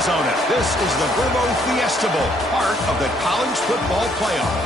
Arizona. This is the Verbo Fiesta Bowl, part of the college football playoff.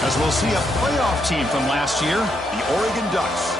As we'll see a playoff team from last year, the Oregon Ducks,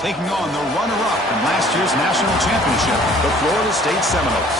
taking on the runner-up from last year's national championship, the Florida State Seminoles.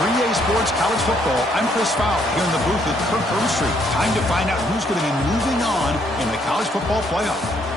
For EA Sports College Football, I'm Chris Fowler here in the booth with Kirk Herbstreit. Time to find out who's going to be moving on in the college football playoff.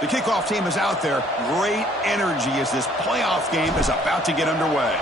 The kickoff team is out there. Great energy as this playoff game is about to get underway.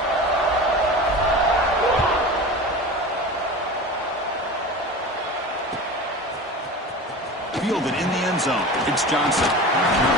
Fielded in the end zone. It's Johnson.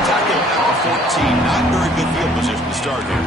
Tackled at the 14. Not very good field position to start here.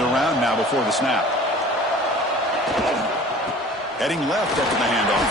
Around now before the snap. Heading left after the handoff.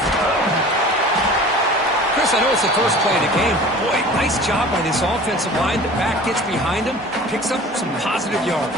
Chris, I know it's the first play of the game. Boy, nice job by this offensive line. The back gets behind him, picks up some positive yards.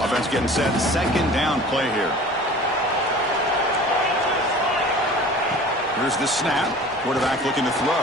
Offense getting set. Second down play here. Here's the snap. Quarterback looking to throw.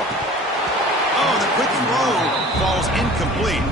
Oh, the quick throw falls incomplete.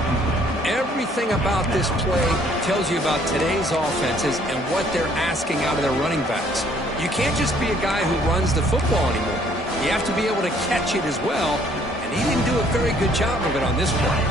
Everything about this play tells you about today's offenses and what they're asking out of their running backs. You can't just be a guy who runs the football anymore. You have to be able to catch it as well, and he didn't do a very good job of it on this play.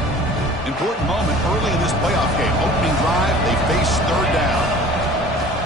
Important moment early in this playoff game. Opening drive, they face third down.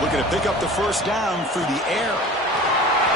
Looking to pick up the first down through the air.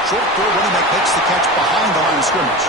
Short throw, running back makes the catch behind the line of scrimmage.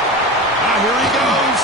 Ah, here he goes.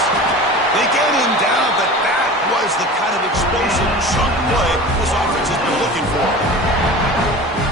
They get him down, but that was the kind of explosive chunk play this offense has been looking for.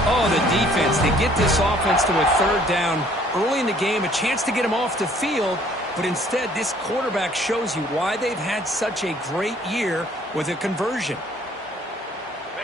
Oh, the defense. They get this offense to a third down early in the game, a chance to get him off the field, but instead this quarterback shows you why they've had such a great year with a conversion.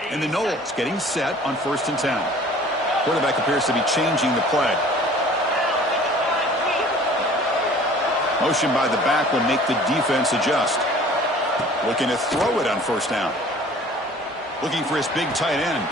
And the Noles getting set on 1st and 10. Quarterback appears to be changing the play. Motion by the back will make the defense adjust. Looking to throw it on first down. Looking for his big tight end.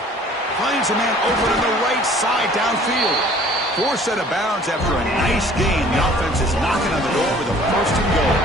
Finds a man over to the right side downfield. Forced out of bounds after a nice gain. The offense is knocking on the door with a first and goal.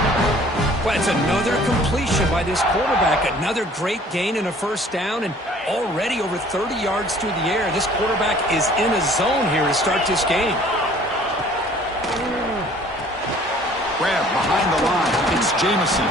Well, it's another completion by this quarterback. Another great gain and a first down, and already over 30 yards through the air. This quarterback is in a zone here to start this game. Grab behind the line. It's Jamison.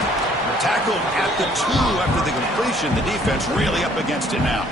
Tackled at the 2 after the completion. The defense really up against it now.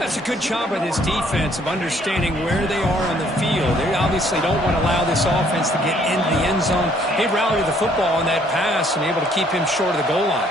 That's a good job by this defense of understanding where they are on the field. They obviously don't want to allow this offense to get into the end zone. They rallied the football on that pass and able to keep him short of the goal line.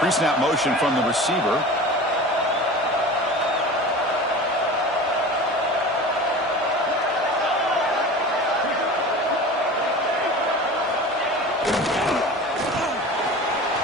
Pre-snap motion from the receiver.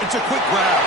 It's a quick grab.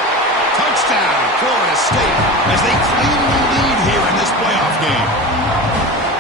Touchdown, Florida State, as they cleanly lead here in this playoff game.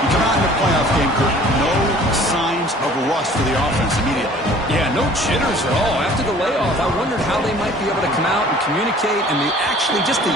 You come out in the playoff game, Kirk, no signs of rust for the offense immediately. Yeah, no jitters at all. After the layoff, I wondered how they might be able to come out and communicate, and they actually just the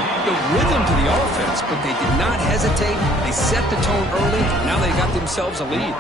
rhythm to the offense, but they did not hesitate. They set the tone early. Now they got themselves a lead.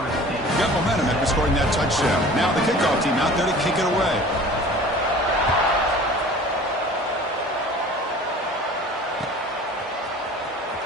Got momentum after scoring that touchdown. Now the kickoff team out there to kick it away.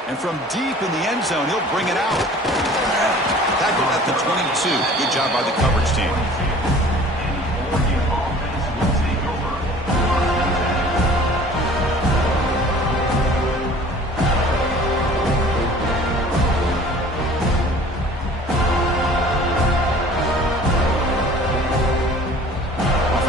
And from deep in the end zone, he'll bring it out. Tackled at the 22. Good job by the coverage team.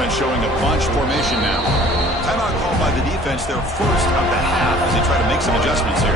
offense showing a bunch formation now. Timeout called by the defense, their first of the half, as they try to make some adjustments here.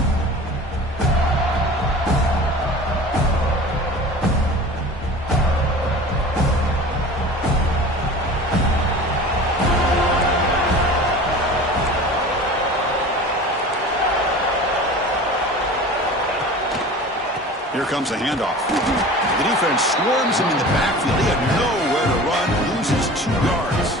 Here comes a handoff. The defense swarms him in the backfield. He had nowhere to run, loses 2 yards.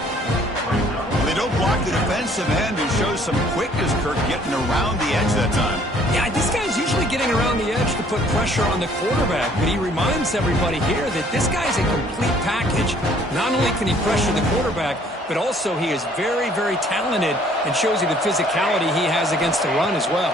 They don't block the defensive end and shows some quickness, Kirk, getting around the edge that time. Yeah, this guy's usually getting around the edge to put pressure on the quarterback, but he reminds everybody here that this guy's a complete package. Not only can he pressure the quarterback, but also he is very, very talented and shows you the physicality he has against the run as well.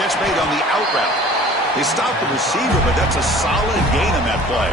Catch made on the out route. They stopped the receiver, but that's a solid gain on that play.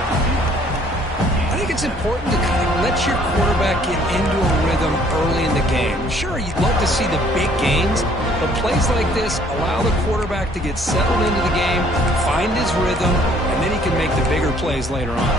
I think it's important to kind of let your quarterback get into a rhythm early in the game. Sure, you'd love to see the big gains, but plays like this allow the quarterback to get settled into the game, find his rhythm, and then he can make the bigger plays later on.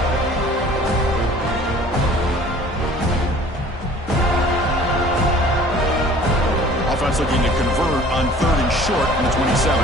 Offense looking to convert on 3rd and short from the 27.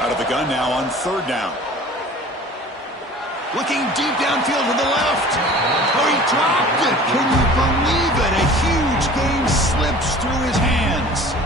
Out of the gun now on 3rd down. Looking deep downfield to the left. Oh, he dropped it. Can you believe it? A huge game slips through his hands.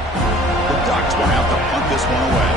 The Ducks will have to punt this one away.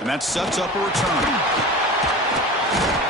And that sets up a return.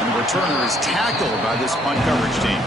And the returner is tackled by this punt coverage team.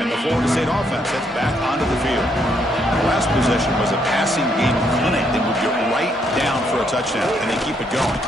And the Florida State offense heads back onto the field. The last possession was a passing game clinic. They moved it right down for a touchdown, and they keep it going.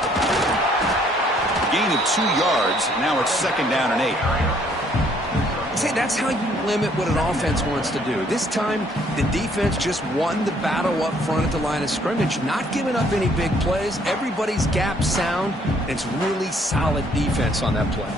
Gain of 2 yards. Now it's 2nd down and 8. See, that's how you limit what an offense wants to do. This time, the defense just won the battle up front at the line of scrimmage, not giving up any big plays. Everybody's gap sound. It's really solid defense on that play.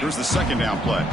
Here's the 2nd down play.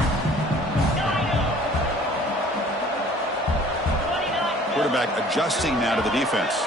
Quarterback adjusting now to the defense.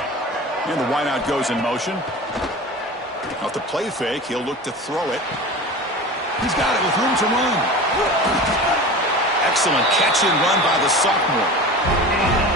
And the wideout goes in motion. Off the play fake, he'll look to throw it. He's got it with room to run. Excellent catch and run by the sophomore.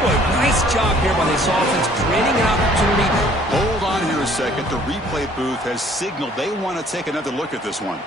Boy, nice job here by this offense, creating an opportunity. Hold on here a second. The replay booth has signaled they want to take another look at this one.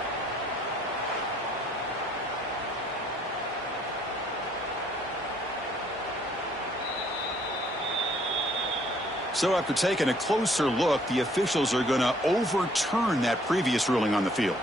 So after taking a closer look, the officials are going to overturn that previous ruling on the field.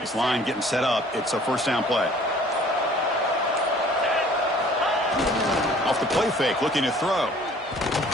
This line getting set up. It's a 1st down play. Off the play fake, looking to throw.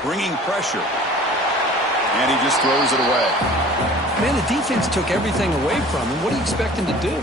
Bringing pressure. And he just throws it away. Man, the defense took everything away from him. What do you expect him to do?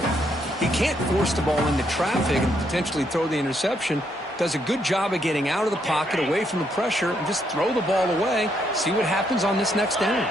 He can't force the ball into traffic and potentially throw the interception. Does a good job of getting out of the pocket, away from the pressure, and just throw the ball away. See what happens on this next down.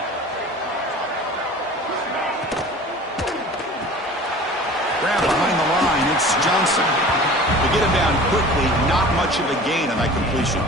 Grab behind the line, it's Johnson. They get him down quickly, not much of a gain on that completion.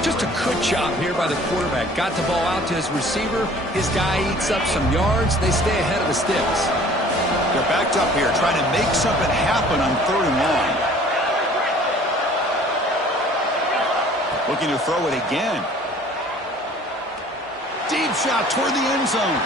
Just a good job here by the quarterback. Got the ball out to his receiver. His guy eats up some yards. They stay ahead of the sticks. They're backed up here trying to make something happen on 3rd and long. Looking to throw it again. Deep shot toward the end zone.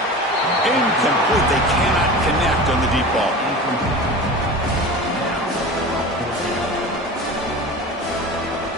Incomplete. They cannot connect on the deep ball.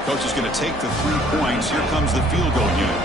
Coach is going to take the 3 points. Here comes the field goal unit.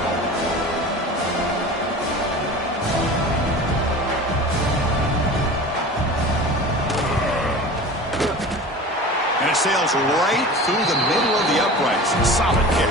sails right through the middle of the uprights. Solid kick.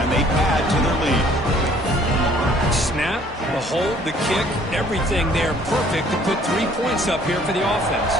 And they add to their lead. Snap, the hold, the kick, everything there perfect to put 3 points up here for the offense.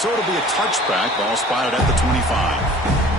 So it'll be a touchback. Ball spotted at the 25.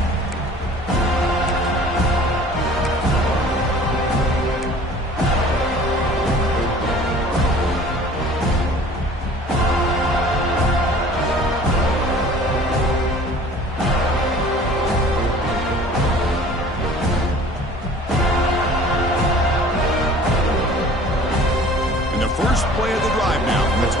First play of the drive now from the 25.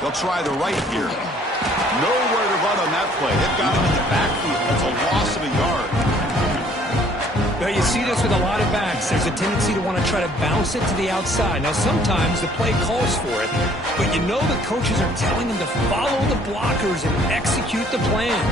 They'll try the right here. Nowhere to run on that play. They've got him in the backfield. That's a loss of a yard. Now you see this with a lot of backs. There's a tendency to want to try to bounce it to the outside. Now sometimes the play calls for it, but you know the coaches are telling them to follow the blockers and execute the plan.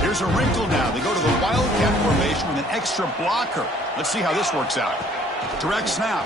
Here's a wrinkle now. They go to the wildcat formation with an extra blocker. Let's see how this works out. Direct snap.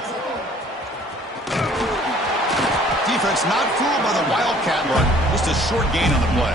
Defense not fooled by the wildcat look. Just a short gain on the play.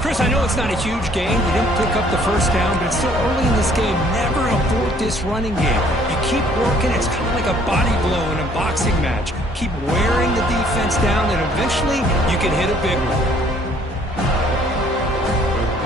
Chris, I know it's not a huge gain. You didn't pick up the first down, but it's still early in this game. Never abort this running game. You keep working. It's kind of like a body blow in a boxing match. Keep wearing the defense down, and eventually you can hit a big one.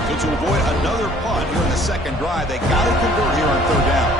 So to avoid another punt here in the second drive, they got to convert here on third down.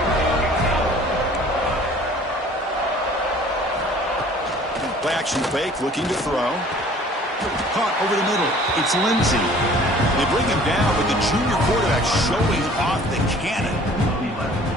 Play action fake, looking to throw. Caught over the middle. It's Lindsey. They bring him down with the junior quarterback showing off the cannon.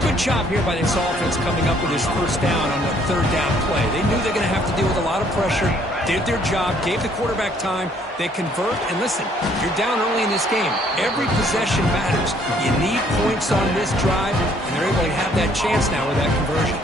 Good job here by this offense coming up with his first down on the third down play. They knew they're going to have to deal with a lot of pressure, did their job, gave the quarterback time. They convert, and listen, you're down early in this game. Every possession matters. You need points on this drive, and they're able to have that chance now with that conversion.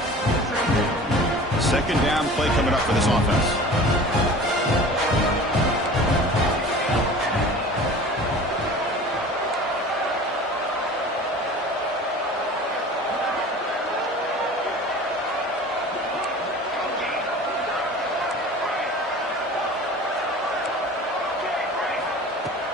Second down play coming up for this offense.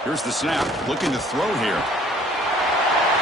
Here's the snap, looking to throw here.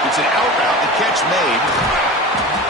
It's an out route, the catch made.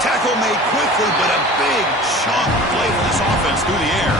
Tackle made quickly, but a big chunk play for this offense through the air.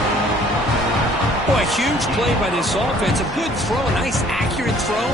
Boy, a huge play by this offense. A good throw, a nice accurate throw.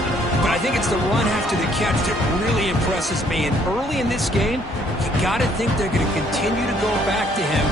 But I think it's the run after the catch that really impresses me. And early in this game, you got to think they're going to continue to go back to him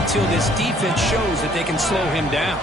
until this defense shows that they can slow him down.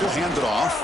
He'll hand it off.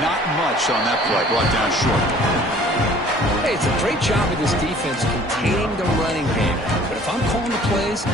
Not much on that play. Brought down short. Hey, it's a great job of this defense containing the running game. But if I'm calling the plays,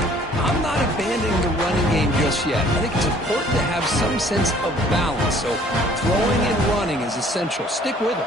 I'm not abandoning the running game just yet. I think it's important to have some sense of balance. So throwing and running is essential. Stick with it.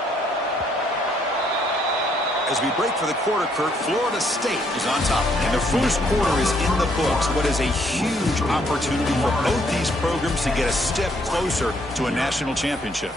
As we break for the quarter, Kirk, Florida State is on top. And the first quarter is in the books. What is a huge opportunity for both these programs to get a step closer to a national championship.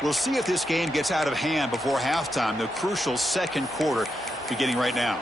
We'll see if this game gets out of hand before halftime, the crucial second quarter beginning right now.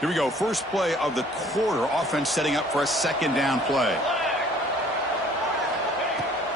Here we go. First play of the quarter. Offense setting up for a second down play.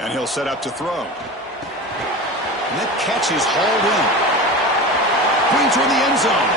And he'll set up to throw. And that catch is hauled in. Brings her in the end zone.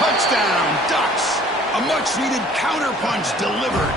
Touchdown, Ducks. A much-needed counterpunch delivered.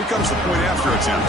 Here comes the point after attempt.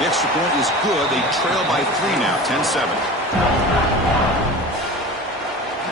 The extra point is good. They trail by 3 now, 10-7.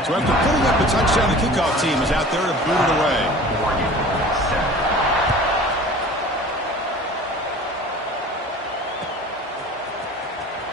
So after putting up the touchdown, the kickoff team is out there to boot it away.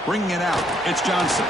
Bringing it out, it's Johnson.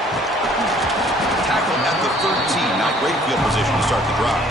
Tackle at the 13. Not great field position to start the drive.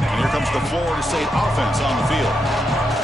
And here comes the Florida State offense on the field.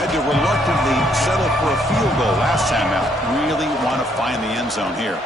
Had to reluctantly settled for a field goal last time out. Really want to find the end zone here.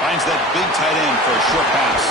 Finds that big tight end for a short pass.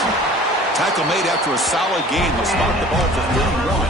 Tackle made after a solid gain. They'll spot the ball for 31.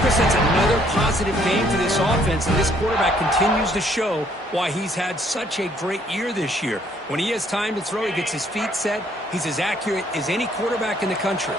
Chris, that's another positive game for this offense, and this quarterback continues to show why he's had such a great year this year. When he has time to throw, he gets his feet set. He's as accurate as any quarterback in the country.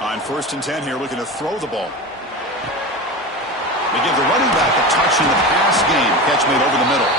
On 1st and 10 here, looking to throw the ball. They give the running back a touch in the pass game. Catch made over the middle.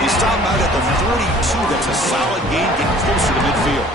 He stopped out at the 42. That's a solid gain, getting closer to midfield.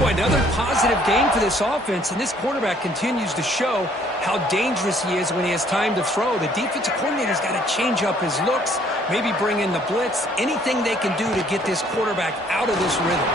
Boy, another positive game for this offense, and this quarterback continues to show how dangerous he is when he has time to throw. The defensive coordinator's got to change up his looks, maybe bring in the blitz, anything they can do to get this quarterback out of this rhythm.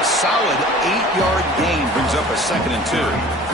A solid 8-yard gain brings up a 2nd and 2.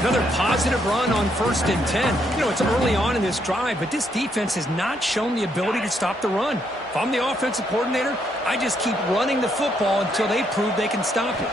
Another positive run on 1st and 10. You know, it's early on in this drive, but this defense has not shown the ability to stop the run. If I'm the offensive coordinator, I just keep running the football until they prove they can stop it.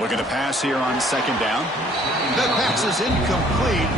Looking to pass here on 2nd down. That pass is incomplete.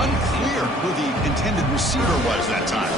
Unclear who the intended receiver was that time.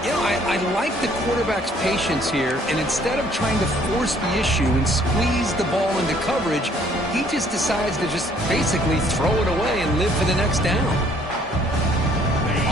You know, I like the quarterback's patience here, and instead of trying to force the issue and squeeze the ball into coverage, he just decides to just basically throw it away and live for the next down.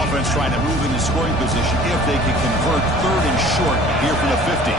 Offense trying to move in the scoring position if they can convert 3rd and short here from the 50.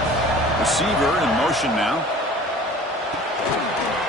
Receiver in motion now.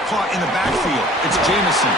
Caught in the backfield. It's Jamison.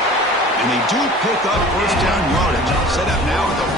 And they do pick up 1st down yardage. Set up now at the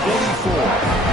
44.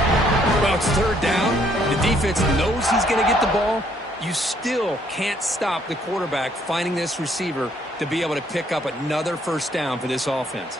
Well, it's 3rd down. The defense knows he's going to get the ball. You still can't stop the quarterback finding this receiver to be able to pick up another 1st down for this offense.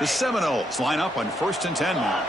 The Seminoles line up on 1st and 10 now.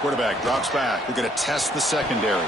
Quarterback drops back. They're going to test the secondary.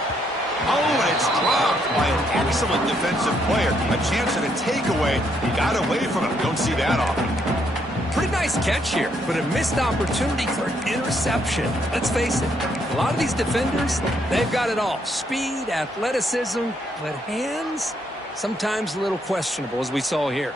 Oh, and it's dropped by an excellent defensive player. A chance at a takeaway. He got away from him. Don't see that often. Pretty nice catch here, but a missed opportunity for an interception. Let's face it, a lot of these defenders, they've got it all. Speed, athleticism, but hands, sometimes a little questionable, as we saw here.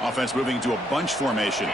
Offense moving to a bunch formation.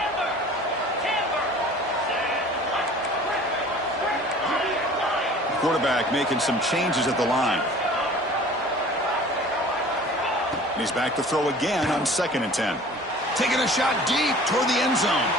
Quarterback making some changes at the line. He's back to throw again on 2nd and 10. Taking a shot deep toward the end zone.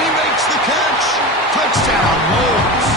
He makes the catch. Touchdown, Wolves.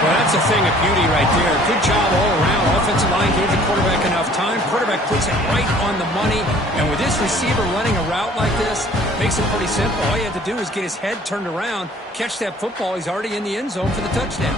Well, that's a thing of beauty right there. Good job all around. Offensive line gave the quarterback enough time. Quarterback puts it right on the money. And with this receiver running a route like this, makes it pretty simple. All you have to do is get his head turned around, catch that football. He's already in the end zone for the touchdown.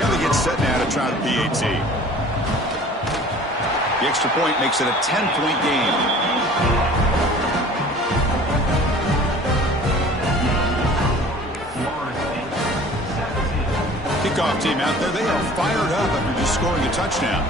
Got to get set now to try the PAT. The extra point makes it a 10-point game. Kickoff team out there. They are fired up after just scoring a touchdown.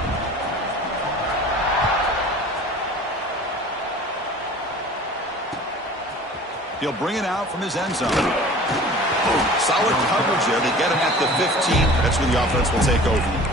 He'll bring it out from his end zone. Solid coverage there. They get him at the 15. That's when the offense will take over.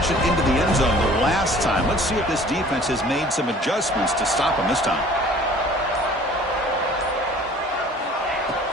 It into the end zone the last time. Let's see if this defense has made some adjustments to stop him this time.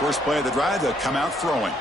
First play of the drive, they'll come out throwing.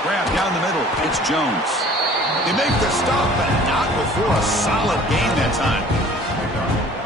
Grab down the middle. It's Jones. They make the stop, but not before a solid gain that time.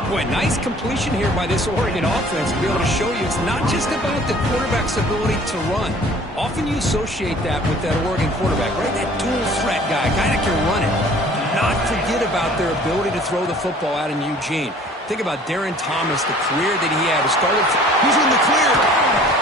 Boy, nice completion here by this Oregon offense to be able to show you it's not just about the quarterback's ability to run. Often you associate that with that Oregon quarterback, right? That dual threat guy that can run it. Do not forget about their ability to throw the football out in Eugene. Think about Darren Thomas, the career that he had. He's in the clear.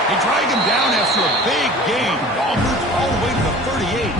They drag him down after a big gain. Ball moved all the way to the 38.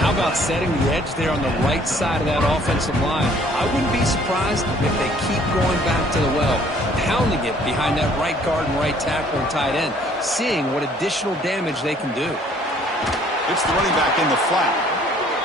How about setting the edge there on the right side of that offensive line. I wouldn't be surprised if they keep going back to the well, pounding it behind that right guard and right tackle and tight end, seeing what additional damage they can do. It's the running back in the flat.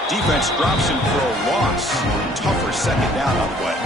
Defense drops him for a loss. Tougher second down on the way.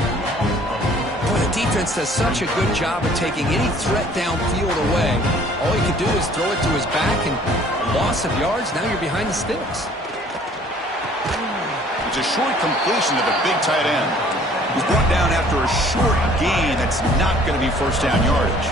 Boy, the defense does such a good job of taking any threat downfield away. All you can do is throw it to his back, and loss of yards, now you're behind the sticks. It's a short completion to the big tight end. He's brought down after a short gain that's not going to be first down yardage.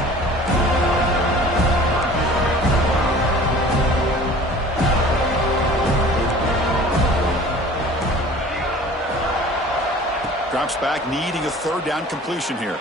Drops back, needing a third down completion here.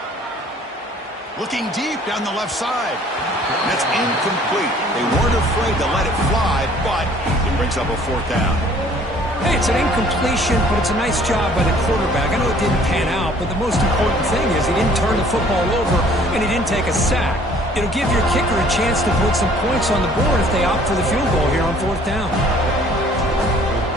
Looking deep down the left side. That's incomplete. They weren't afraid to let it fly, but it brings up a fourth down. Hey, it's an incompletion, but it's a nice job by the quarterback. I know it didn't pan out, but the most important thing is he didn't turn the football over and he didn't take a sack. It'll give your kicker a chance to put some points on the board if they opt for the field goal here on fourth down.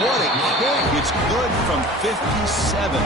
What a kick. It's good from 57.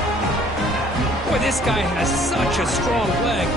Boy, this guy has such a strong leg.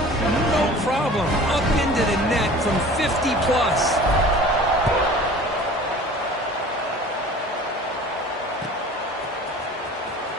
No problem. Up into the net from 50 plus.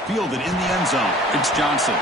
Fielded in the end zone. It's Johnson.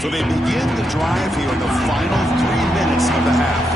So they begin the drive here in the final 3 minutes of the half.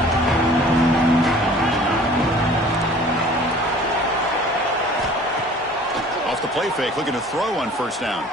Off the play fake, looking to throw on first down.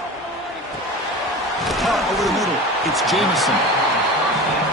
Over the middle, it's Jamison.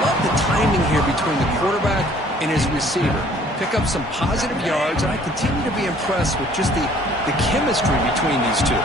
Love the timing here between the quarterback and his receiver. Pick up some positive yards, and I continue to be impressed with just the chemistry between these two.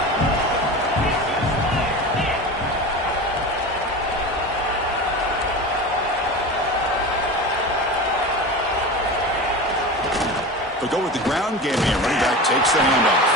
They'll go with the ground game here. Running back takes the handoff.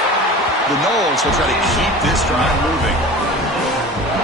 The Knowles will try to keep this drive moving.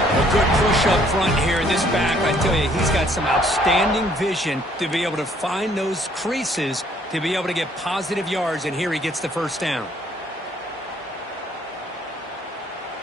A good push up front here in this back. I tell you, he's got some outstanding vision to be able to find those creases, to be able to get positive yards, and here he gets the first down.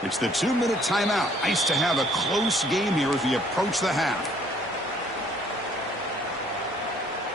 It's the 2-minute timeout. Nice to have a close game here as we approach the half.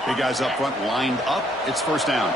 Big guys up front lined up. It's first down.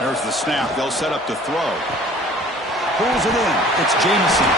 There's the snap. They'll set up to throw. Pulls it in. It's Jamison.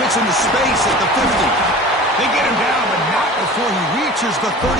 Gets into space at the 50. They get him down, but not before he reaches the 39.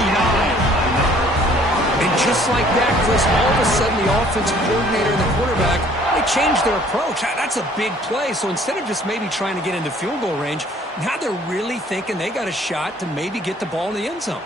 And just like that, Chris, all of a sudden the offensive coordinator and the quarterback, they changed their approach. That's a big play. So instead of just maybe trying to get into field goal range, now they're really thinking they got a shot to maybe get the ball in the end zone.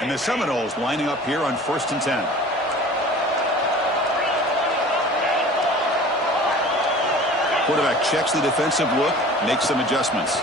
And the Seminoles lining up here on 1st and 10. Quarterback checks the defensive look, makes some adjustments.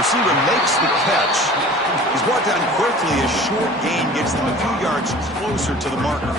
Receiver makes the catch. He's brought down quickly. A short gain gets them a few yards closer to the marker.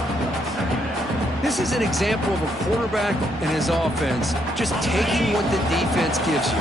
This is an example of a quarterback and his offense just taking what the defense gives you.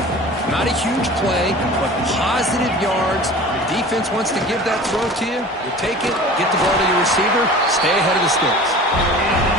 Not a huge play, but positive yards. The defense wants to give that throw to you. You take it, get the ball to your receiver, stay ahead of the sticks.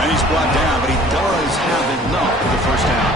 And he's brought down, but he does have enough for the first down.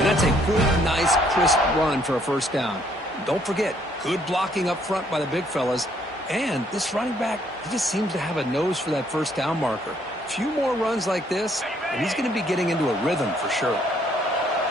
And that's a good, nice, crisp run for a first down. Don't forget, good blocking up front by the big fellas. And this running back, he just seems to have a nose for that first down marker. A few more runs like this, and he's going to be getting into a rhythm for sure.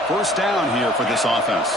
First down here for this offense.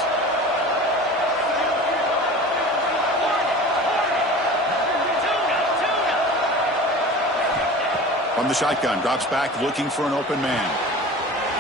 From the shotgun, drops back, looking for an open man.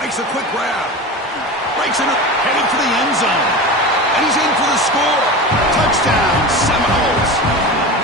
Makes a quick grab. Breaks into, heading for the end zone. And he's in for the score. Touchdown, Seminoles.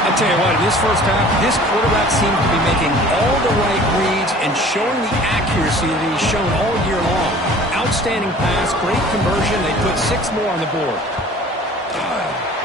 I'll tell you what, in this first half, this quarterback seems to be making all the right reads and showing the accuracy that he's shown all year long. Outstanding pass, great conversion. They put 6 more on the board.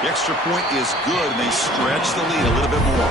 The extra point is good, and they stretch the lead a little bit more.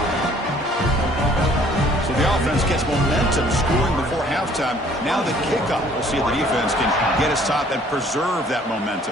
So the offense gets momentum scoring before halftime. Now the kickoff. We'll see if the defense can get us top and preserve that momentum.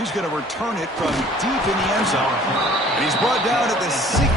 He's going to return it from deep in the end zone. And he's brought down at the 16.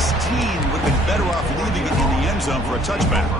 Would have been better off leaving it in the end zone for a touchback.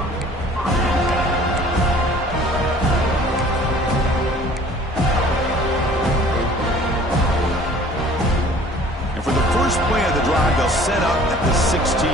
And for the first play of the drive, they'll set up at the 16.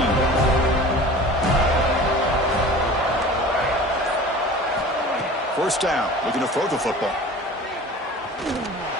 First down, looking to throw the football.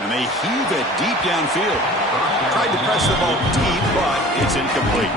And they heave it deep downfield. Tried to press the ball deep, but it's incomplete.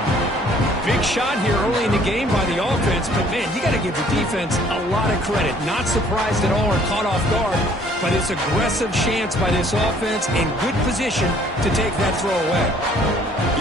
Big shot here early in the game by the offense, but man, you got to give the defense a lot of credit. Not surprised at all or caught off guard, but it's aggressive chance by this offense in good position to take that throw away.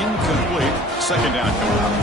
Incomplete. Second down coming up.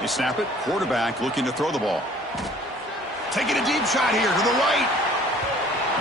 They snap it. Quarterback looking to throw the ball. Taking a deep shot here to the right.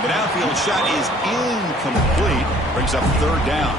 The downfield shot is incomplete. Brings up third down.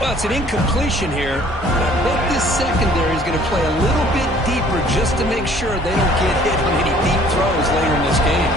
Well, it's an incompletion here. I bet this secondary is going to play a little bit deeper just to make sure they don't get hit on any deep throws later in this game.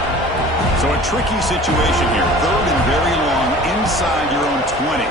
So a tricky situation here. Third and very long inside your own 20.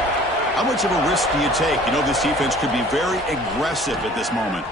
How much of a risk do you take? You know this defense could be very aggressive at this moment.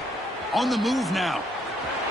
On the move now.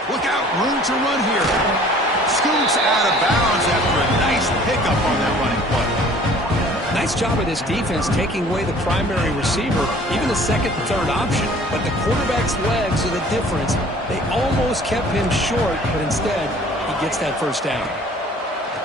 Look out, room to run here. Scoots out of bounds after a nice pickup on that running play. Nice job of this defense taking away the primary receiver, even the second and third option. But the quarterback's legs are the difference. They almost kept him short, but instead, he gets that first down.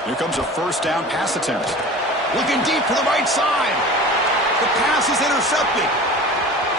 Here comes a first down pass attempt. Looking deep to the right side. The pass is intercepted.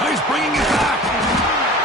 He's bringing it back.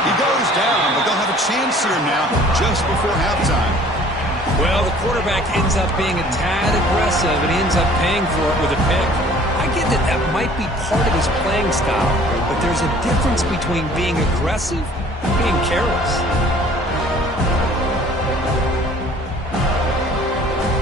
He goes down, but they'll have a chance here now just before halftime. Well, the quarterback ends up being a tad aggressive and ends up paying for it with a pick. I get that that might be part of his playing style, but there's a difference between being aggressive and being careless.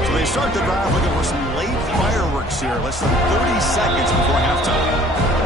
So they start the drive looking for some late fireworks here, less than 30 seconds before halftime.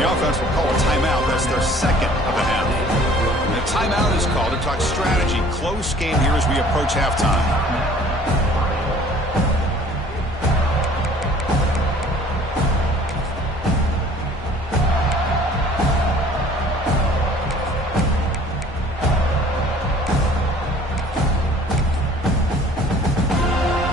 The offense will call a timeout. That's their second of the half. And a timeout is called to talk strategy. Close game here as we approach halftime.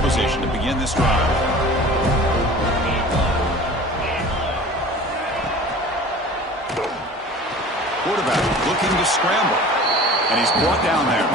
Position to begin this drive. Quarterback looking to scramble, and he's brought down there.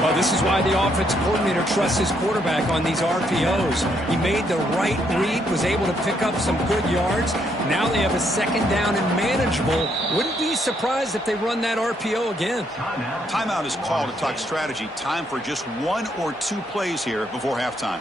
Well, this is why the offensive coordinator trusts his quarterback on these RPOs. He made the right read, was able to pick up some good yards. Now they have a second down and manageable. Wouldn't be surprised if they run that RPO again. Timeout is called to talk strategy. Time for just one or two plays here before halftime.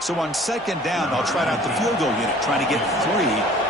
So on second down, they'll try out the field goal unit, trying to get 3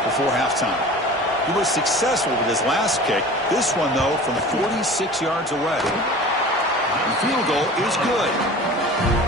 before halftime. He was successful with his last kick. This one, though, from 46 yards away. The field goal is good.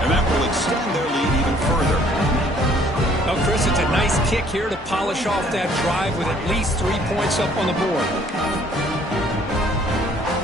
And that will extend their lead even further. Well, Chris, it's a nice kick here to polish off that drive with at least 3 points up on the board.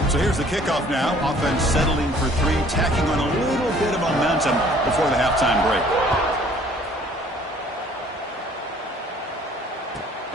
So here's the kickoff now. Offense settling for 3, tacking on a little bit of momentum before the halftime break.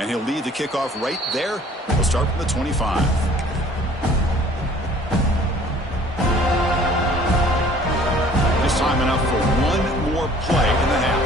And he'll lead the kickoff right there. He'll start from the 25. This time enough for one more play in the half.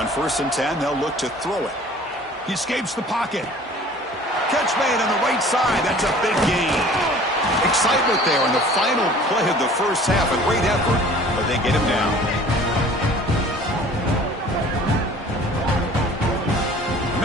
On 1st and 10, they'll look to throw it. He escapes the pocket. Catch made on the right side. That's a big gain. Excitement there in the final play of the first half. A great effort, but they get him down.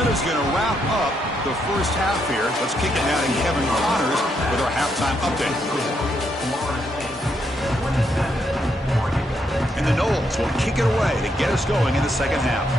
Is going to wrap up the first half here. Let's kick it now to Kevin Connors with our halftime update. And the Noles will kick it away to get us going in the second half.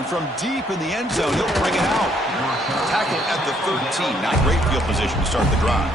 And from deep in the end zone, he'll bring it out. Tackle at the 13. Not great field position to start the drive.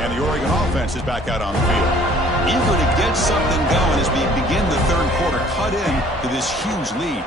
And the Oregon offense is back out on the field. Eager to get something going as we begin the third quarter, cut in to this huge lead.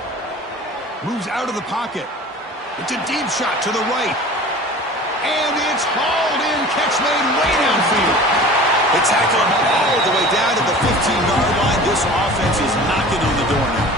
Moves out of the pocket. It's a deep shot to the right. And it's hauled in. Catch made way downfield. They tackle him all the way down to the 15-yard line. This offense is knocking on the door now.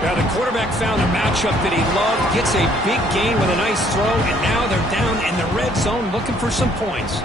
Yeah, the quarterback found a matchup that he loved, gets a big gain with a nice throw, and now they're down in the red zone looking for some points.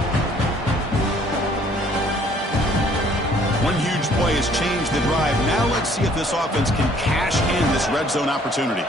One huge play has changed the drive. Now let's see if this offense can cash in this red zone opportunity.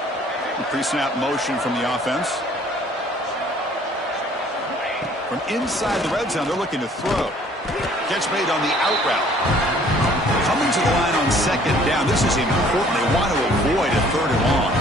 Pre-snap motion from the offense. From inside the red zone, they're looking to throw. Catch made on the out route. Coming to the line on second down. This is important. They want to avoid a third and long.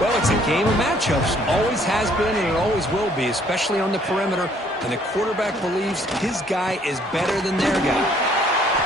Well, it's a game of matchups. Always has been and it always will be, especially on the perimeter. And the quarterback believes his guy is better than their guy.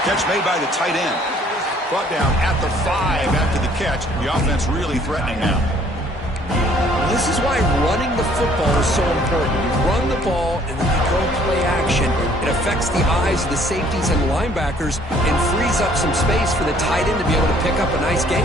Catch made by the tight end. Brought down at the 5 after the catch. The offense really threatening now. This is why running the football is so important. You run the ball and then you go play action. It affects the eyes of the safeties and linebackers and frees up some space for the tight end to be able to pick up a nice gain.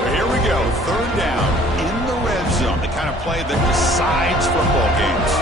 So here we go. Third down in the red zone. The kind of play that decides football games.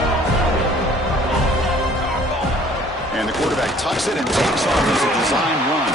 And the quarterback tucks it and takes off as a design run.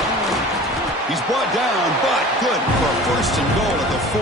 He's brought down, but good for a first and goal at the 4.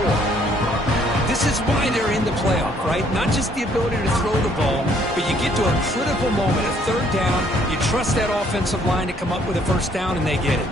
This is why they're in the playoff, right? Not just the ability to throw the ball, but you get to a critical moment, a third down. You trust that offensive line to come up with a first down, and they get it.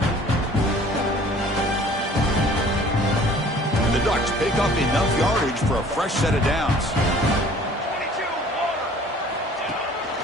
And the Ducks pick up enough yardage for a fresh set of downs.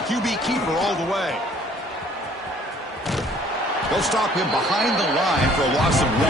QB keeper all the way. They'll stop him behind the line for a loss of 1.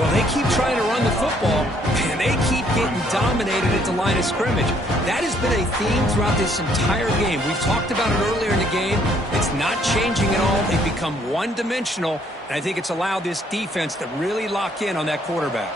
Well, they keep trying to run the football, and they keep getting dominated at the line of scrimmage. That has been a theme throughout this entire game. We've talked about it earlier in the game. It's not changing at all. They've become one-dimensional, and I think it's allowed this defense to really lock in on that quarterback.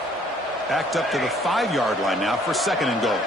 Backed up to the 5-yard line now for second and goal.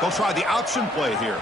They'll try the option play here.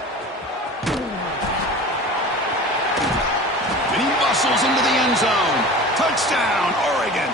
And he muscles into the end zone. Touchdown, Oregon.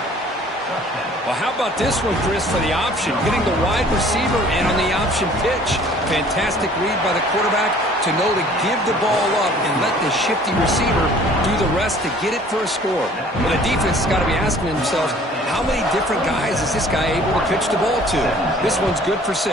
Well, how about this one, Chris, for the option? Getting the wide receiver in on the option pitch. Fantastic read by the quarterback to know to give the ball up and let the shifty receiver do the rest to get it for a score. Well, the defense has got to be asking themselves, how many different guys is this guy able to pitch the ball to? This one's good for 6.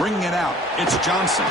Bringing it out, it's Johnson.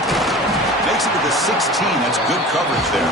Makes it to the 16. That's good coverage there.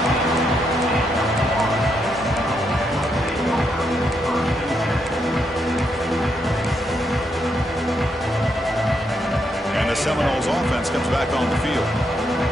And the Seminoles offense comes back on the field.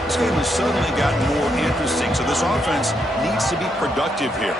This game has suddenly gotten more interesting, so this offense needs to be productive here.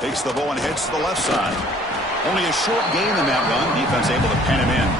Takes the ball and heads to the left side. Only a short gain in that run. Defense able to pen him in.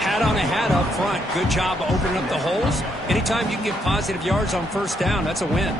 Hat on a hat up front. Good job of opening up the holes. Anytime you can get positive yards on first down, that's a win.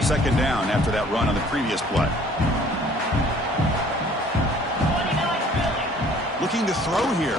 Second down after that run on the previous play. Looking to throw here.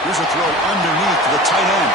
Here's a throw underneath to the tight end.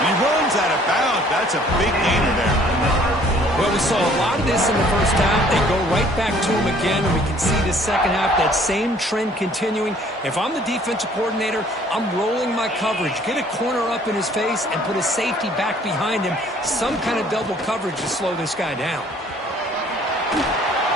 And he runs out of bounds. That's a big gainer there. Well, we saw a lot of this in the first half. They go right back to him again, and we can see the second half, that same trend continuing. If I'm the defensive coordinator, I'm rolling my coverage. Get a corner up in his face and put a safety back behind him. Some kind of double coverage to slow this guy down.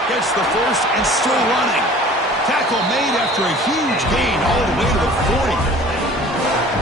Gets the first and still running. Tackle made after a huge gain all the way to the 40.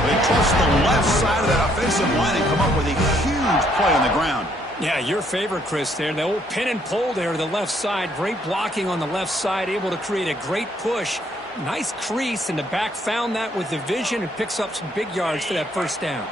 They trust the left side of that offensive line and come up with a huge play on the ground. Yeah, your favorite, Chris, there. The old pin and pull there to the left side. Great blocking on the left side. Able to create a great push Nice crease, and the back found that with the vision and picks up some big yards for that first down.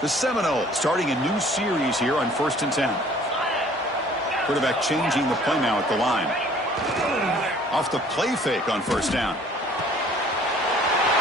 The Seminoles starting a new series here on 1st and 10. Quarterback changing the play now at the line. Off the play fake on 1st down.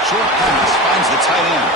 Short pass finds the tight end.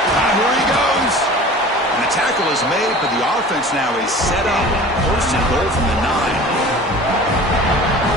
And here he goes. And the tackle is made, but the offense now is set up. 1st and goal from the 9.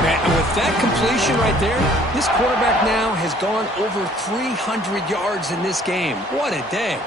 Man, with that completion right there, this quarterback now has gone over 300 yards in this game. What a day.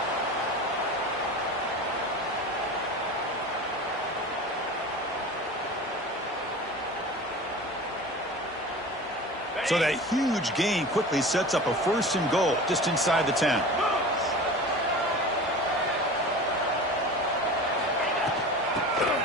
So that huge gain quickly sets up a 1st and goal just inside the 10.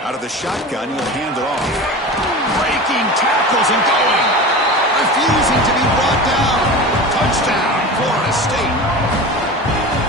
Out of the shotgun, he'll hand it off. Breaking tackles and going. Refusing to be brought down. Touchdown, Florida State.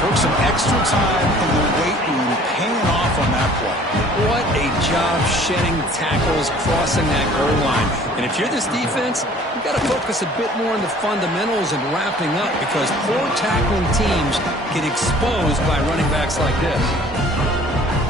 Took some extra time in the weight room paying off on that play. What a job shedding tackles, crossing that goal line. And if you're this defense, you've got to focus a bit more on the fundamentals and wrapping up, because poor tackling teams get exposed by running backs like this.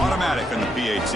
Automatic on the PAT.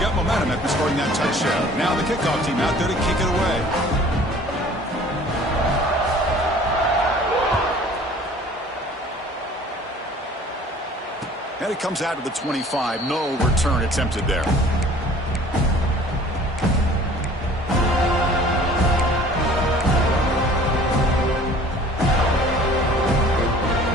Got momentum after scoring that touchdown. Now the kickoff team out there to kick it away. And it comes out to the 25. No return attempted there.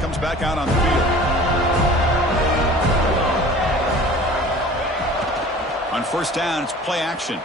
Comes back out on the field. On 1st down, it's play action.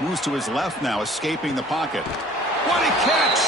Moves to his left now, escaping the pocket. What a catch!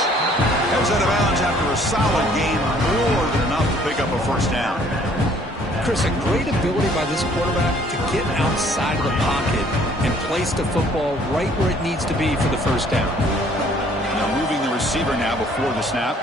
Goes out of bounds after a solid gain, more than enough to pick up a 1st down. Chris, a great ability by this quarterback to get outside of the pocket and place the football right where it needs to be for the 1st down. Now moving the receiver now before the snap.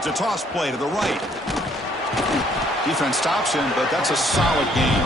It's a toss play to the right. Defense stops him, but that's a solid gain.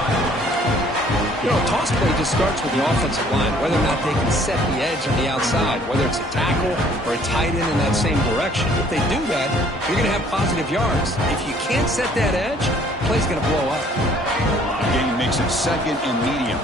You know, a toss play just starts with the offensive line, whether or not they can set the edge on the outside, whether it's a tackle or a tight end in that same direction. If they do that, you're going to have positive yards. If you can't set that edge, the play's going to blow up. Gain makes it 2nd and medium.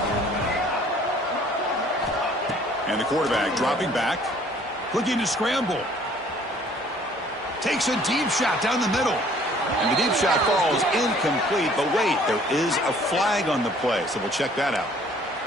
And the quarterback dropping back, looking to scramble. Takes a deep shot down the middle. And the deep shot falls incomplete. But wait, there is a flag on the play, so we'll check that out.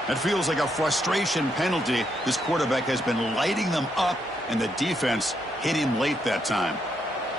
It feels like a frustration penalty. This quarterback has been lighting them up, and the defense hit him late that time.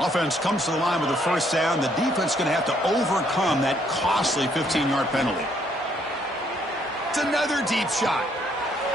Offense comes to the line with a 1st down. The defense is going to have to overcome that costly 15-yard penalty. It's another deep shot.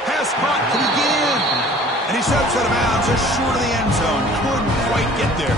Pass caught. Can he get in? And he steps out of bounds just short of the end zone. Couldn't quite get there.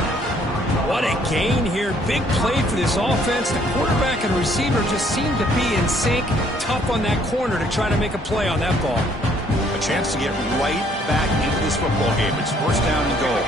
What a gain here. Big play for this offense. The quarterback and receiver just seem to be in sync. Tough on that corner to try to make a play on that ball. A chance to get right back into this football game. It's 1st down and goal.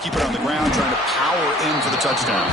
Keep it on the ground, trying to power in for the touchdown.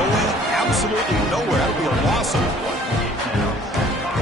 Going absolutely nowhere. That'll be a loss of the play.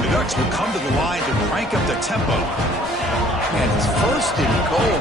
The Ducks will come to the line to crank up the tempo. And it's 1st and goal.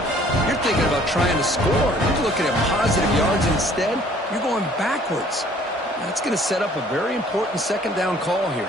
You're thinking about trying to score. You're looking at positive yards instead. You're going backwards. That's going to set up a very important 2nd down call here.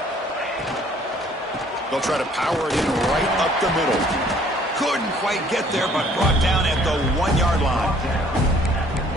They'll try to power it in right up the middle. Couldn't quite get there, but brought down at the 1-yard line.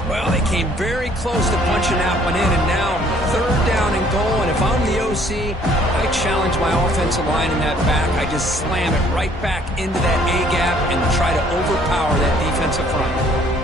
Well, they came very close to punching that one in, and now 3rd down and goal. And if I'm the OC, I challenge my offensive line in that back. I just slam it right back into that A-gap and try to overpower that defensive front.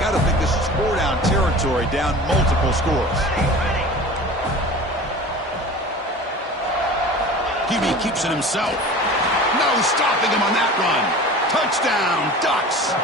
Got to think this is 4-down territory, down multiple scores. QB keeps it himself. No stopping him on that run. Touchdown, Ducks!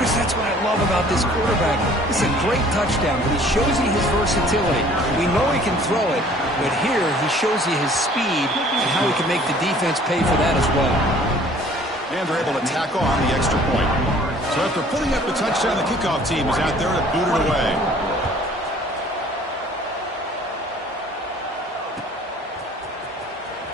Chris, that's what I love about this quarterback. It's a great touchdown, but he shows you his versatility. We know he can throw it, but here he shows you his speed and how he can make the defense pay for that as well. And they're able to tack on the extra point. So after putting up the touchdown, the kickoff team is out there to boot it away.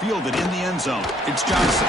Fielded in the end zone. It's Johnson.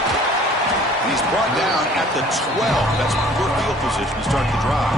And he's brought down at the 12. That's poor field position to start the drive.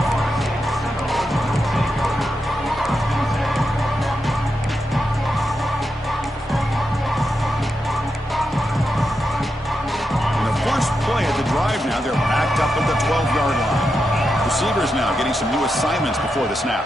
In the first play of the drive now, they're backed up at the 12-yard line. Receivers now getting some new assignments before the snap.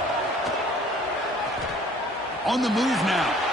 On the move now.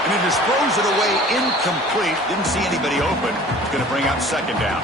And he just throws it away incomplete. Didn't see anybody open. Going to bring up second down.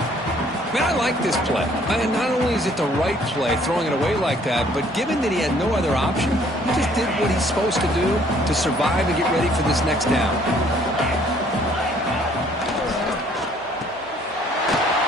Man, I like this play. And not only is it the right play, throwing it away like that, but given that he had no other option, he just did what he's supposed to do to survive and get ready for this next down.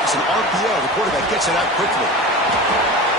It's an RPO. The quarterback gets it out quickly.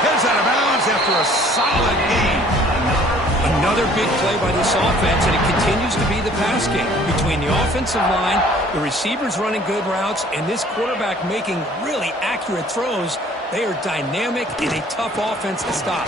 Heads out of bounds after a solid game. Another big play by this offense, and it continues to be the pass game. Between the offensive line, the receivers running good routes, and this quarterback making really accurate throws, they are dynamic and a tough offense to stop.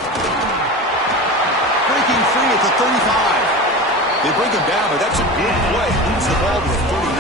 Breaking free at the 35. They bring him down, but that's a good play. Moves the ball to the 39.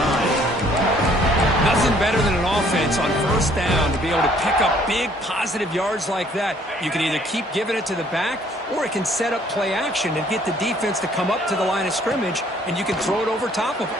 Nothing better than an offense on first down to be able to pick up big positive yards like that. You can either keep giving it to the back, or it can set up play action and get the defense to come up to the line of scrimmage, and you can throw it over top of it.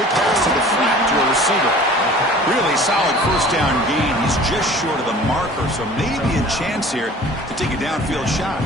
Quick pass to the flat to a receiver. Really solid first down gain. He's just short of the marker, so maybe a chance here to take a downfield shot.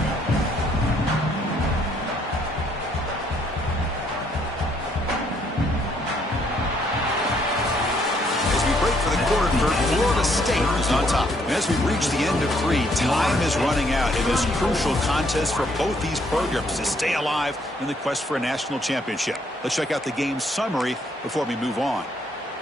Florida State is on top. As we reach the end of 3, time is running out in this crucial contest for both these programs to stay alive in the quest for a national championship. Let's check out the game summary before we move on.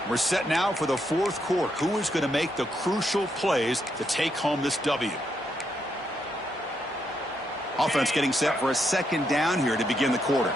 We're set now for the fourth quarter. Who is going to make the crucial plays to take home this W? Offense getting set for a second down here to begin the quarter.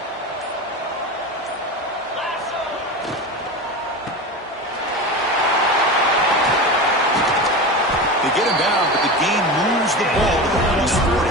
Get him down, but the game moves the ball to the plus 40.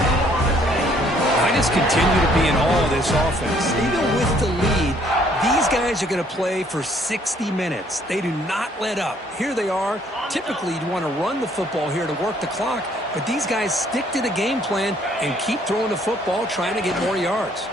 I just continue to be in awe of this offense. Even with the lead, these guys are going to play for 60 minutes. They do not let up. Here they are. Typically, you'd want to run the football here to work the clock, but these guys stick to the game plan and keep throwing the football, trying to get more yards.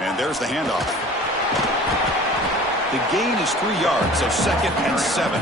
And there's the handoff. The gain is 3 yards, so 2nd and 7.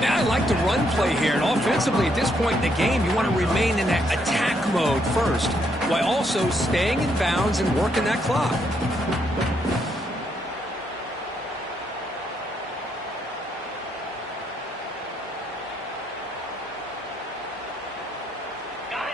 Now I like the run play here, and offensively at this point in the game, you want to remain in that attack mode first, while also staying in bounds and working that clock.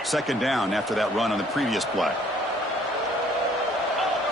Second down after that run on the previous play.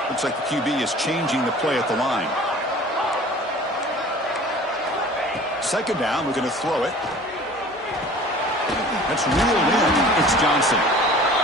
Looks like the QB is changing the play at the line. Second down, we're going to throw it. That's reeled in. It's Johnson.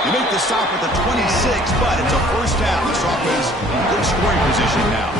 They make the stop at the 26, but it's a first down. This offense in good scoring position now.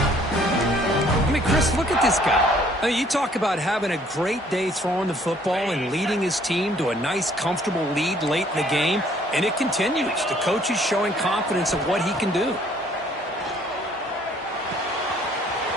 I mean, Chris, look at this guy. I mean, you talk about having a great day throwing the football and leading his team to a nice, comfortable lead late in the game, and it continues. The coach is showing confidence of what he can do.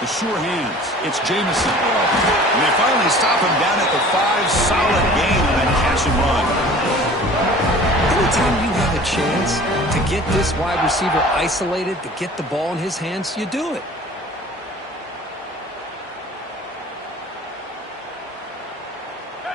The sure hands. It's Jameson. And they finally stop him down at the 5. Solid gain on that catch and run. Anytime you have a chance to get this wide receiver isolated, to get the ball in his hands, you do it.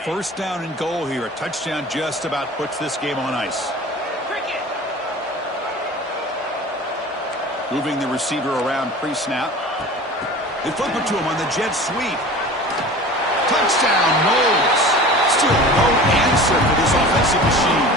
First down and goal here. A touchdown just about puts this game on ice. Moving the receiver around pre-snap. They flip it to him on the jet sweep. Touchdown, Knowles. Still no answer for this offensive machine.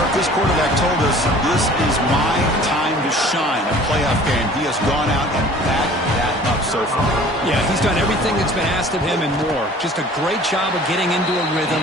Kirk This quarterback told us, this is my time to shine, a playoff game. He has gone out and backed that up so far. Yeah, he's done everything that's been asked of him and more. Just a great job of getting into a rhythm.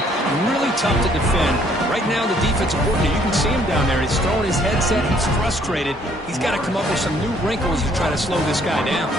Really tough to defend. Right now, the defensive coordinator, you can see him down there. He's throwing his headset. He's frustrated. He's got to come up with some new wrinkles to try to slow this guy down.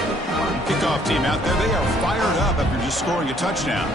Kickoff team out there, they are fired up after just scoring a touchdown.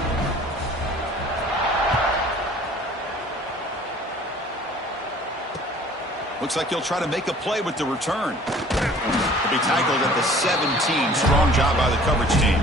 Looks like he'll try to make a play with the return. He'll be tackled at the 17. Strong job by the coverage team.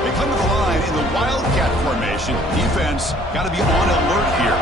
They come to the line in the Wildcat formation. Defense got to be on alert here.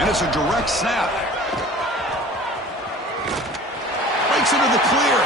And it's a direct snap. Into the clear.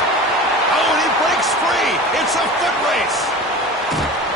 Oh, and he breaks free. It's a foot race.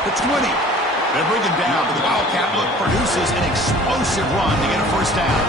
The 20. They bring him down, but the Wildcat look produces an explosive run to get a first down.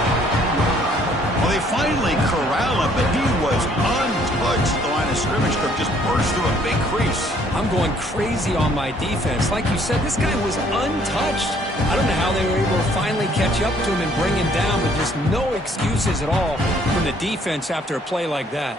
Well, they finally corral him, but he was untouched at the line of scrimmage. Could just burst through a big crease. I'm going crazy on my defense. Like you said, this guy was untouched. I don't know how they were able to finally catch up to him and bring him down, but just no excuses at all from the defense after a play like that.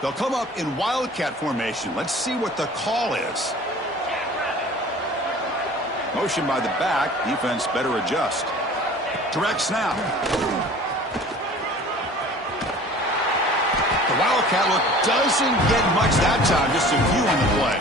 They'll come up in Wildcat formation. Let's see what the call is. Motion by the back. Defense better adjust. Direct snap. The Wildcat look doesn't get much that time. Just a few on the play.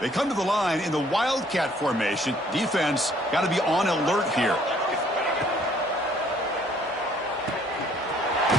They come to the line in the Wildcat formation. Defense got to be on alert here.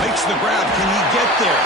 Makes the grab. Can he get there?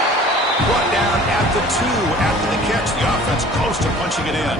Brought down at the 2 after the catch. The offense close to punching it in.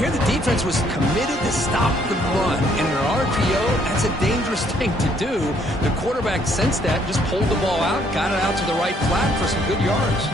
Here the defense was committed to stop the run. In an RPO, that's a dangerous thing to do. The quarterback sensed that, just pulled the ball out, got it out to the right flat for some good yards.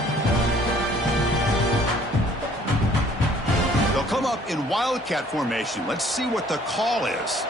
Come up in Wildcat formation. Let's see what the call is.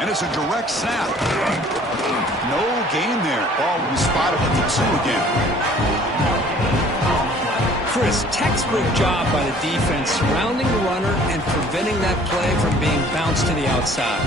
And it's a direct snap. No gain there. Ball will be spotted at the 2 again. Chris, textbook job by the defense surrounding the runner and preventing that play from being bounced to the outside.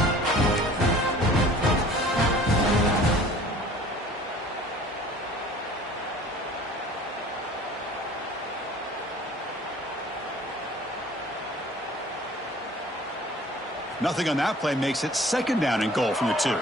Nothing on that play makes it second down and goal from the 2.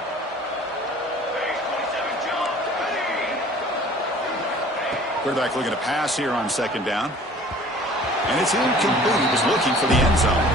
Quarterback looking to pass here on second down. And it's incomplete. He was looking for the end zone.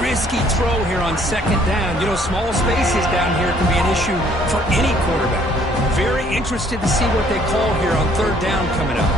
Risky throw here on second down. You know, small spaces down here can be an issue for any quarterback. Very interested to see what they call here on third down coming up.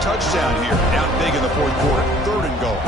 Touchdown here, down big in the fourth quarter. Third and goal.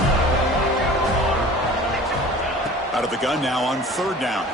Out of the gun now on third down.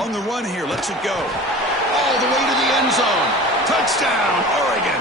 On the run here, lets it go. All the way to the end zone. Touchdown, Oregon.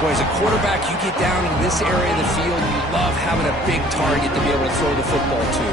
Boy, as a quarterback, you get down in this area of the field, you love having a big target to be able to throw the football to.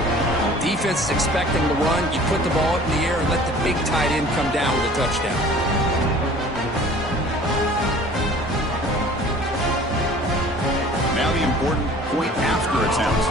Defense is expecting the run. You put the ball up in the air and let the big tight end come down with a touchdown. The important point after attempt.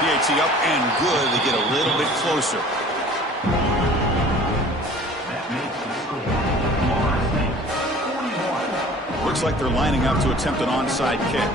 PAT up and good. They get a little bit closer. Looks like they're lining up to attempt an onside kick.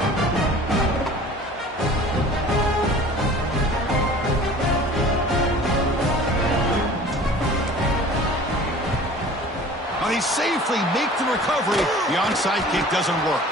They safely make the recovery. The onside kick doesn't work.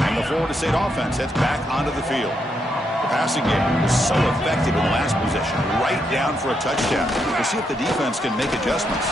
And the Florida State offense heads back onto the field. The passing game was so effective in the last possession, right down for a touchdown. We'll see if the defense can make adjustments.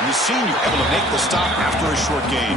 And the senior able to make the stop after a short gain.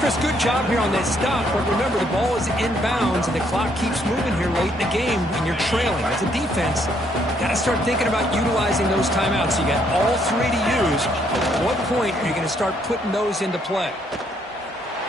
Chris, good job here on that stop, but remember the ball is inbounds and the clock keeps moving here late in the game when you're trailing. As a defense, got to start thinking about utilizing those timeouts. You got all three to use. At what point are you going to start putting those into play?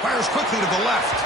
Fires quickly to the left.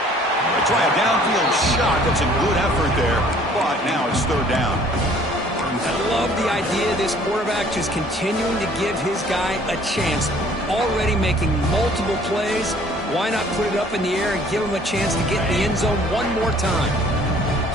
They try a downfield shot. That's a good effort there, but now it's third down. I love the idea of this quarterback just continuing to give his guy a chance. Already making multiple plays. Why not put it up in the air and give him a chance to get in the end zone one more time?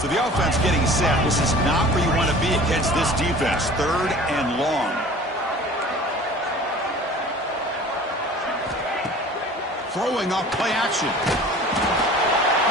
So the offense getting set. This is not where you want to be against this defense. Third and long. Throwing off play action.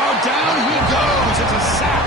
Oh, down he goes. It's a sack.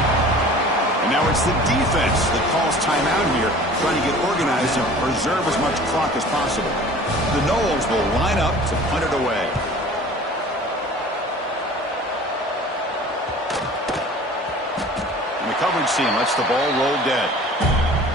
And now it's the defense that calls timeout here, trying to get organized and preserve as much clock as possible. The Noles will line up to punt it away. And the coverage team lets the ball roll dead.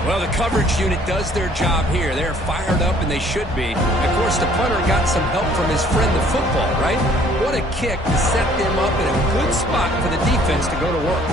Well, the coverage unit does their job here. They're fired up, and they should be. Of course, the punter got some help from his friend, the football, right? What a kick to set them up in a good spot for the defense to go to work.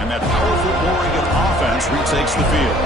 And that powerful Oregon offense retakes the field.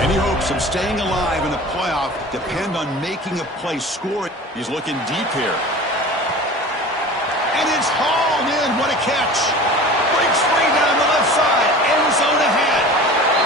Any hopes of staying alive in the playoff depend on making a play score. He's looking deep here. And it's hauled in. What a catch. Breaks free down the left side. End zone ahead.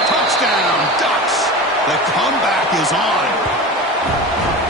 Touchdown, Ducks. The comeback is on.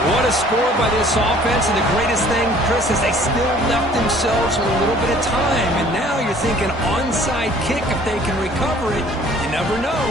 What a score by this offense, and the greatest thing, Chris, is they still left themselves with a little bit of time, and now you're thinking onside kick if they can recover it. You never know.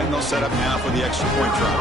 And they'll set up now for the extra point try.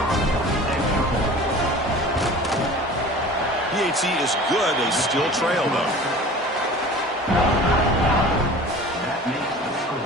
PAT is good. They still trail, though.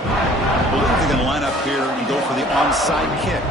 I believe they're going to line up here and go for the onside kick.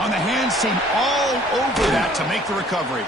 On the hands team all over that to make the recovery.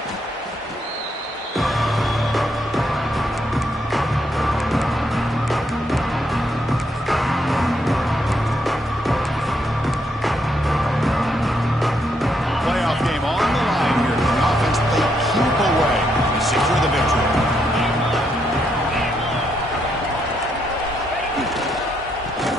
Playoff game on the line here. The offense they keep away and secure the victory.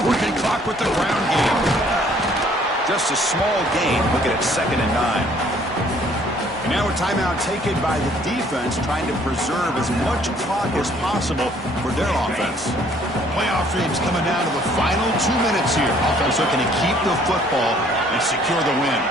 Working clock with the ground game. Just a small gain. Looking at 2nd and 9. And now a timeout taken by the defense, trying to preserve as much clock as possible for their offense. Playoff dreams coming down to the final 2 minutes here. Offense looking to keep the football and secure the win.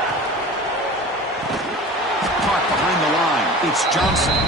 Clock behind the line. It's Johnson.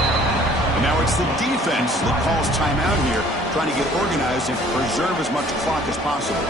And now it's the defense that calls timeout here, trying to get organized and preserve as much clock as possible.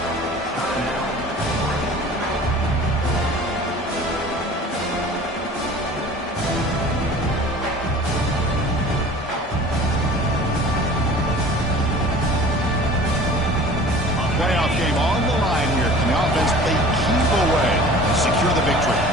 Playoff game on the line here. Can the offense play keep away and secure the victory?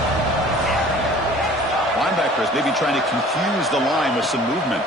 Linebackers maybe trying to confuse the line with some movement.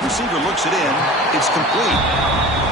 Receiver looks it in. It's complete.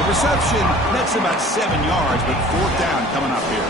The reception nets about 7 yards, but 4th down coming up here.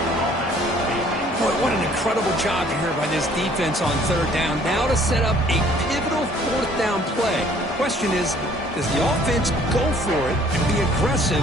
Boy, what an incredible job here by this defense on 3rd down. Now to set up a pivotal 4th down play. Question is, does the offense go for it and be aggressive,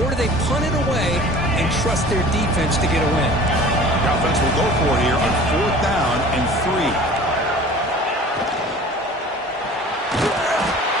or do they punt it away and trust their defense to get a win? The offense will go for it here on 4th down and 3.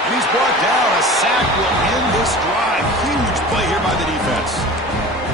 And he's brought down. A sack will end this drive. Huge play here by the defense.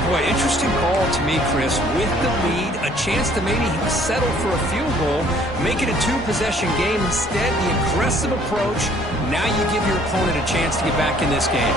Boy, interesting call to me, Chris. With the lead, a chance to maybe settle for a field goal, make it a 2-possession game. Instead, the aggressive approach. Now you give your opponent a chance to get back in this game.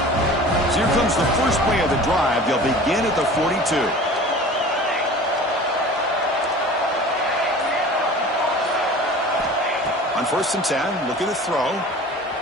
So here comes the first play of the drive. They'll begin at the 42. On 1st and 10, looking to throw.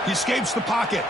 He escapes the pocket.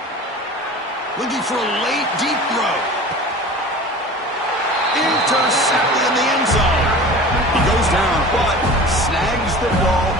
Looking for a late, deep throw. Intercepted in the end zone. He goes down, but snags the ball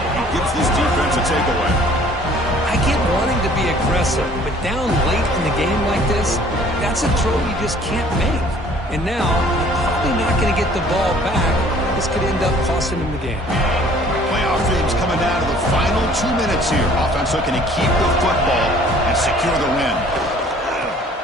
impressive. But down late in the game like this, that's a throw you just can't make. And now, you're probably not going to get the ball back. This could end up costing him the game. Playoff games coming down to the final 2 minutes here. Offense looking to keep the football and secure the win.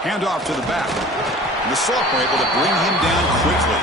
Handoff to the back. And the sophomore able to bring him down quickly.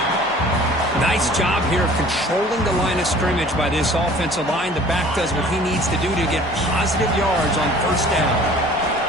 Nice job here of controlling the line of scrimmage by this offensive line. The back does what he needs to do to get positive yards on first down.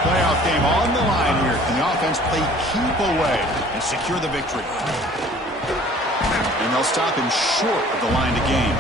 Playoff game on the line here. Can the offense play keep away and secure the victory? And they'll stop him short of the line to gain.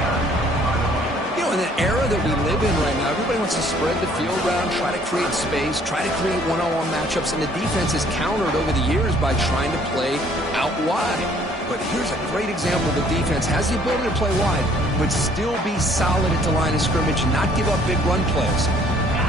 You know, in the era that we live in right now, everybody wants to spread the field around, try to create space, try to create one-on-one matchups, and the defense has countered over the years by trying to play out wide. But here's a great example. The defense has the ability to play wide, but still be solid at the line of scrimmage and not give up big run plays.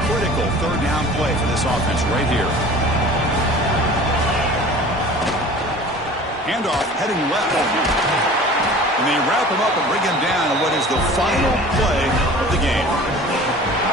Critical third down play for this offense right here. Handoff heading left. And they wrap him up and bring him down on what is the final play of the game.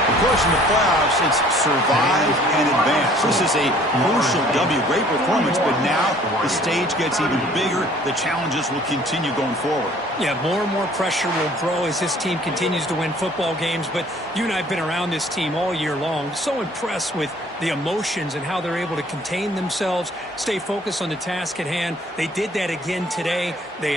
Of course, in the playoffs, it's survive and advance. This is a crucial W. Great performance, but now the stage gets even bigger. The challenges will continue going forward. Yeah, more and more pressure will grow as this team continues to win football games. But you and I have been around this team all year long. So impressed with the emotions and how they're able to contain themselves, stay focused on the task at hand. They did that again today. They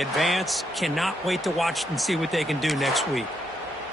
advance. Cannot wait to watch and see what they can do next week.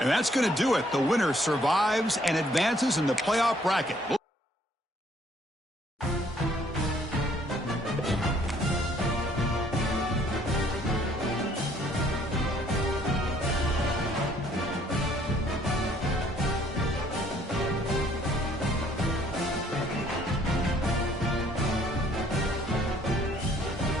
And that's going to do it. The winner survives and advances in the playoff bracket.